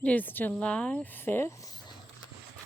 It is July 5th,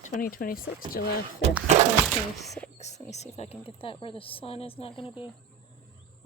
2026, July 5th, 2026. Let me see if I can get that where the sun is not going to be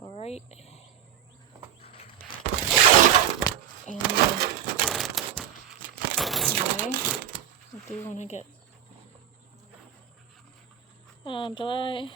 alright. And anyway, I do want to get July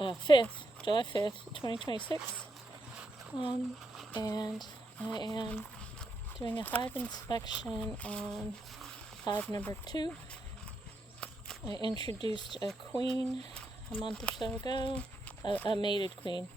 5th, 2026. And I am doing a hive inspection on hive number 2. I introduced a queen a month or so ago, a mated queen,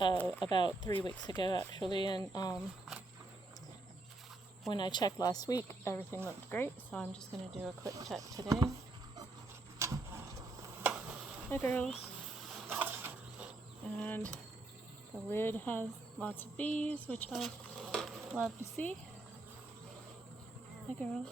about 3 weeks ago actually, and when I checked last week, everything looked great, so I'm just going to do a quick check today. Hi girls. And the lid has lots of bees, which I love to see. Hi girls.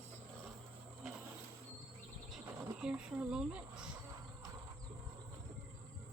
Down here for a moment.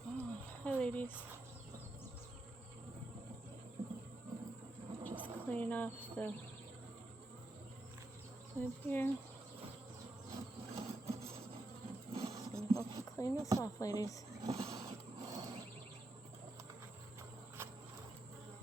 Oh, hi ladies. Just clean off the lid here. Just gonna help you clean this off, ladies.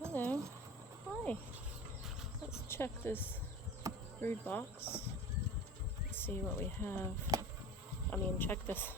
Hello. Hi. Let's check this brood box. Let's see what we have. Check this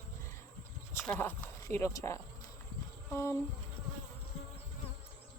trap, beetle trap. I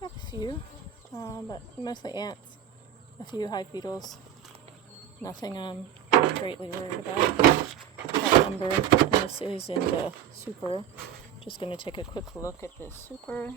have a few, but mostly ants. A few hive beetles. Nothing I'm greatly worried about. That number, this is in the super. Just going to take a quick look at this super.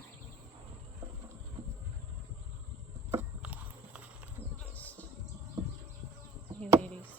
Hey ladies.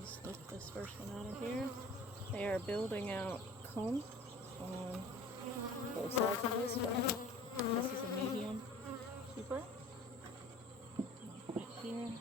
Just lift this first one out of here. They are building out comb on both sides of this one. This is a medium super. Right here in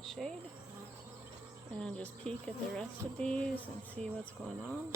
the shade. And just peek at the rest of these and see what's going on.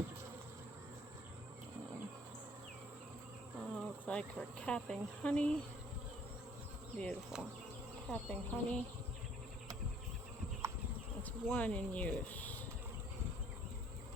Looks like we're capping honey. Beautiful. Capping honey. It's one in use.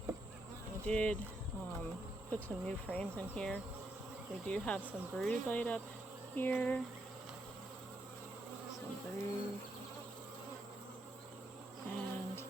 I did put some new frames in here. We do have some brood laid up here. Some brood. And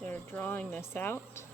they're drawing this out.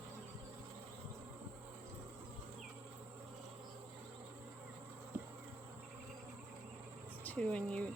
It's 2 in use.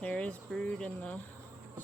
There is brood in the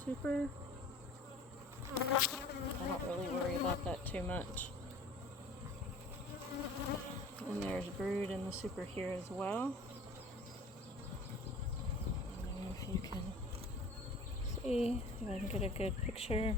super. I don't really worry about that too much. And there's brood in the super here as well. I don't know if you can see, if I can get a good picture.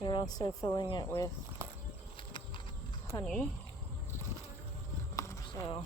They're also filling it with honey. So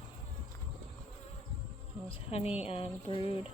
there's honey and brood.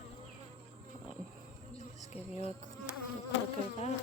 Just give you a quick look at that.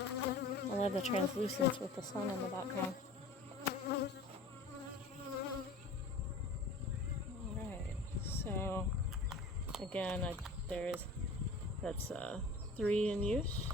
I love the translucence with the sun in the background. Alright, so again, that's 3 in use.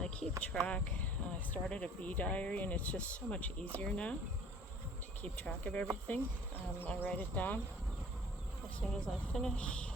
I keep track. I started a bee diary, and it's just so much easier now to keep track of everything. I write it down as soon as I finish.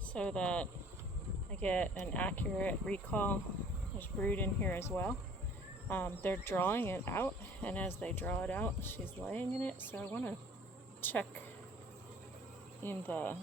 So that I get an accurate recall. There's brood in here as well. They're drawing it out, and as they draw it out, she's laying in it. So I want to check in the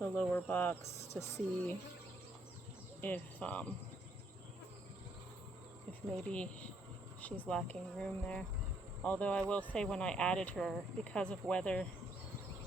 lower box to see if maybe she's lacking room there. Although I will say, when I added her, because of weather,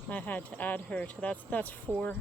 I had to add her to that's 4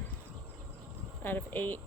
out of 8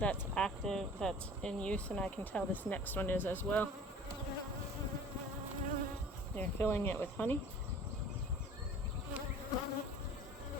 that's active, that's in use, and I can tell this next one is as well. They're filling it with honey.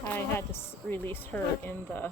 I had to release her in the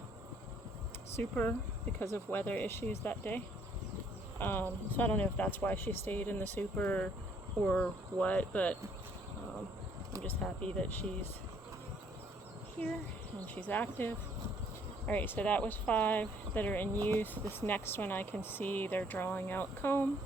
super because of weather issues that day. So I don't know if that's why she stayed in the super or what, but I'm just happy that she's here and she's active. Alright, so that was 5 that are in use. This next one I can see they're drawing out comb,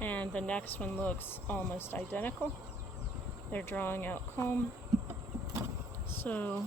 and the next one looks almost identical. They're drawing out comb. So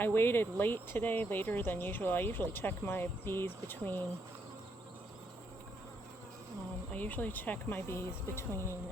I waited late today, later than usual. I usually check my bees between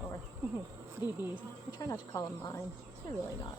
or the bees. I try not to call them mine. They're really not.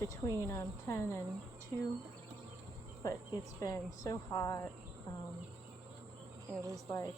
Between 10 and 2, but it's been so hot. It was like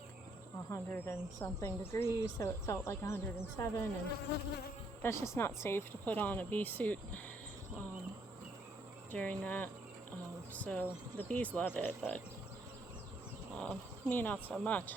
100 and something degrees, so it felt like 107, and that's just not safe to put on a bee suit during that. So the bees love it, but me not so much.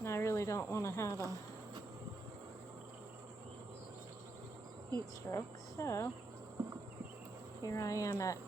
And I really don't want to have a heat stroke, so here I am at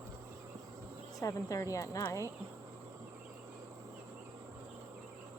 7:30 at night,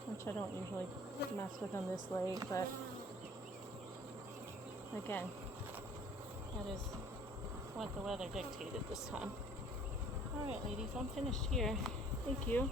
which I don't usually mess with them this late, but again, that is what the weather dictated this time. Alright ladies, I'm finished here. Thank you.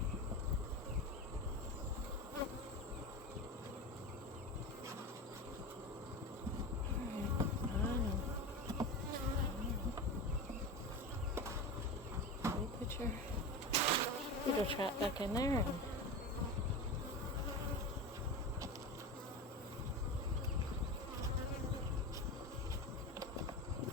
Put your trap back in there.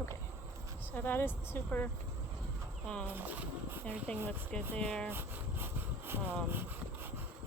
Okay, so that is the super. Everything looks good there.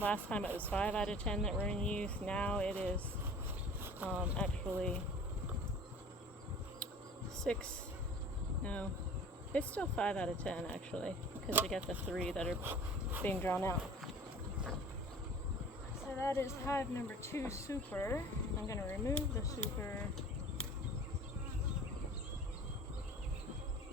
Last time it was 5 out of 10 that were in use. Now it is actually 6. No. It's still 5 out of 10 actually, because we got the 3 that are being drawn out. So that is hive number 2 super. I'm going to remove the super.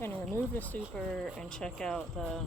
I'm going to remove the super and check out the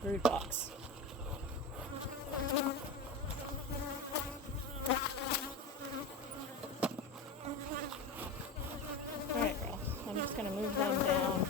brood box. Alright girl, I'm just going to move them down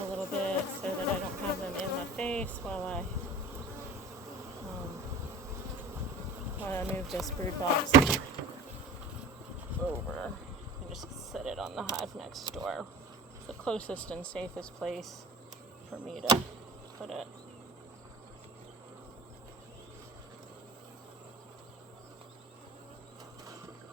a little bit so that I don't have them in my face while I move this brood box over and just set it on the hive next door. It's the closest and safest place for me to put it.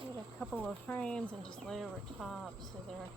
Get a couple of frames and just lay over top so they're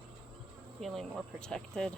feeling more protected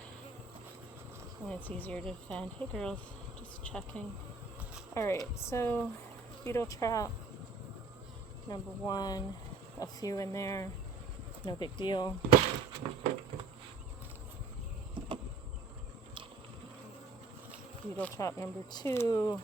and it's easier to defend. Hey girls, just checking. Alright, so beetle trap number 1, a few in there, no big deal. Beetle trap number 2,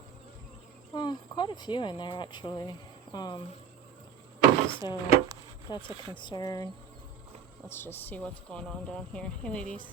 quite a few in there actually. So that's a concern. Let's just see what's going on down here. Hey ladies.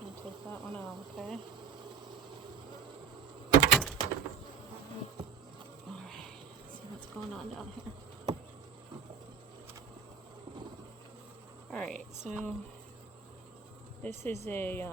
Gonna take that one out, okay? Alright, let's see what's going on down here. Alright, so this is a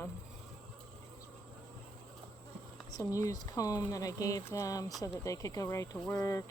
some used comb that I gave them so that they could go right to work.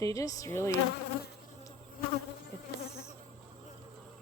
They just really, it's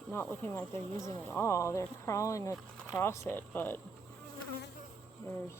not looking like they're using it all. They're crawling across it, but there's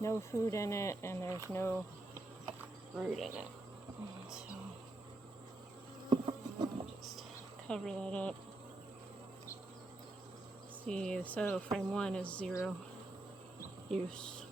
no food in it and there's no brood in it. So cover that up. See, so frame 1 is 0 use.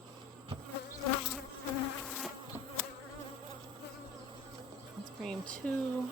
That's frame 2.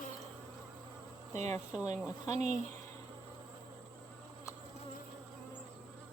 They are filling with honey.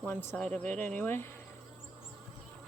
One side of it anyway.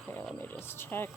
Okay, let me just check.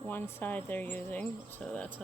One side they're using, so that's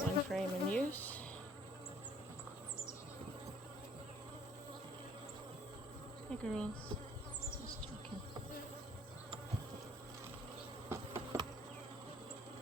one frame in use. Hey girls, just checking.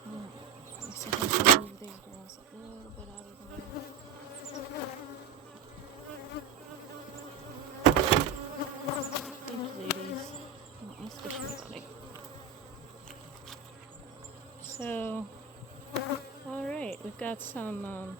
Let me see if I can move these girls a little bit out of the way. Thank you, ladies. I don't want to squish anybody. So, alright, we've got some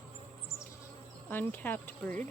uncapped brood.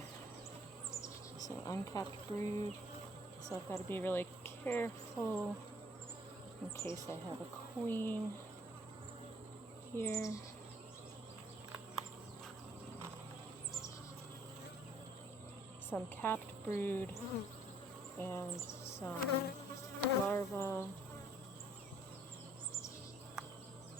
So uncapped brood. So I've got to be really careful in case I have a queen here. Some capped brood and some larvae.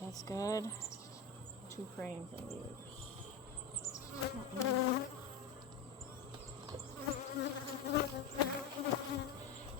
That's good. 2 frames in use.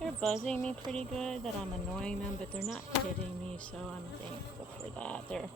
They're buzzing me pretty good that I'm annoying them, but they're not hitting me, so I'm thankful for that. They're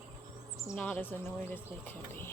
not as annoyed as they could be.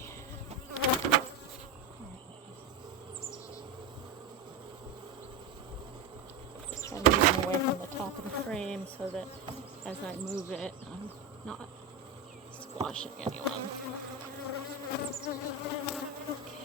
Just trying to move them away from the top of the frame so that as I move it, I'm not squashing anyone. Okay.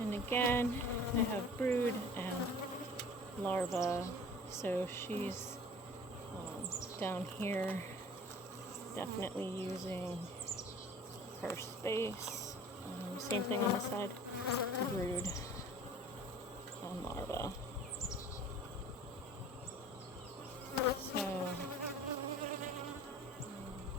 And again, I have brood and larva, so she's down here, definitely using her space. Same thing on the side, brood and larva. So,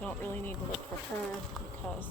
don't really need to look for her because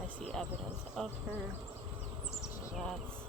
I see evidence of her. That's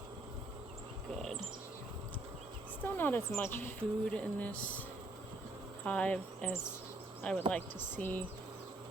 good. Still not as much food in this hive as I would like to see,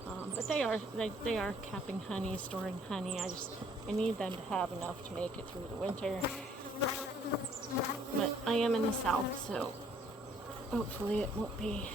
but they are capping honey, storing honey. I need them to have enough to make it through the winter. But I am in the south, so hopefully it won't be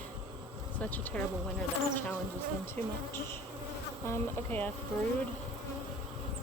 such a terrible winter that it challenges them too much. Okay, I have brood,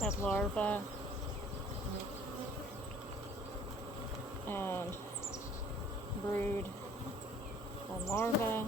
I have larva, and brood and larva.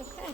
Okay.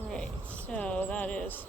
Alright, so that is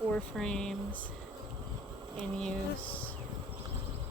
4 frames in use.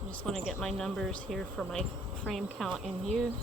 I just want to get my numbers here for my frame count in use.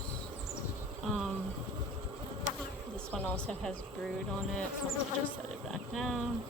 This one also has brood on it, so I'm going to just set it back down.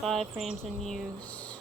5 frames in use.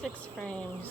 Six frames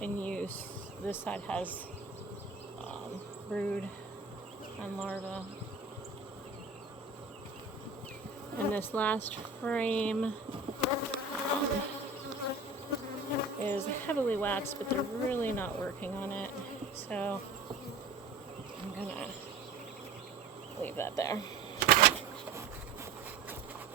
in use. This side has brood and larva. And this last frame is heavily waxed, but they're really not working on it. So I'm gonna leave that there.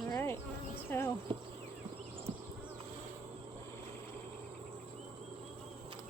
Alright,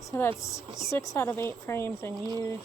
so that's 6 out of 8 frames in use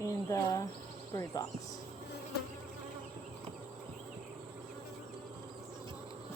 in the brood box.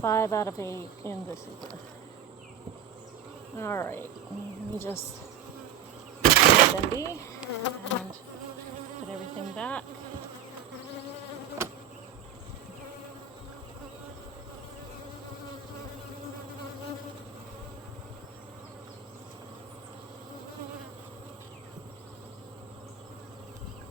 5 out of 8 in the super. Alright, let me just let them be and put everything back.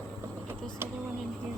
Alright, let me get this other one in here.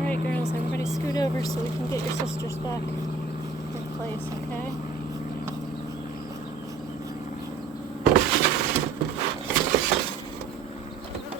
Alright girls, everybody scoot over so we can get your sisters back in place, okay?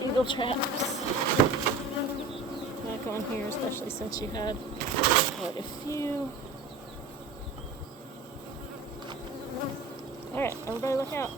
Eagle traps back on here, especially since you had quite a few. Alright, everybody look out.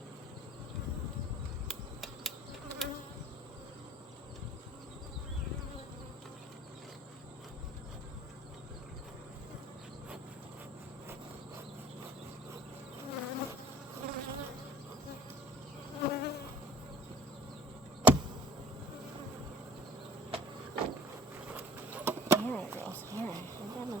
Alright girls, alright, we're gonna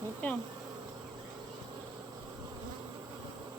move down.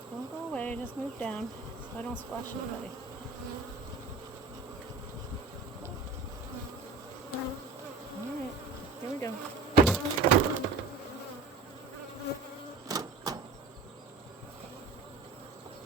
Don't go away, just move down so I don't splash anybody. Alright, here we go.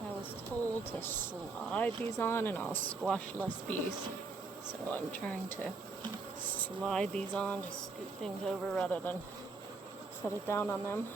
I was told to slide these on and I'll squash less bees. So I'm trying to slide these on, just scoot things over rather than set it down on them.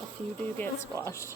A few do get squashed.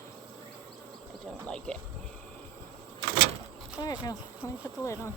I don't like it. Alright girls, let me put the lid on.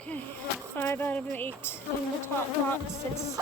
Okay, 5 out of 8 in the top box, 6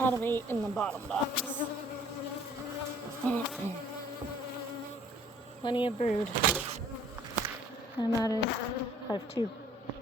out of 8 in the bottom box. Plenty of brood. I have 2.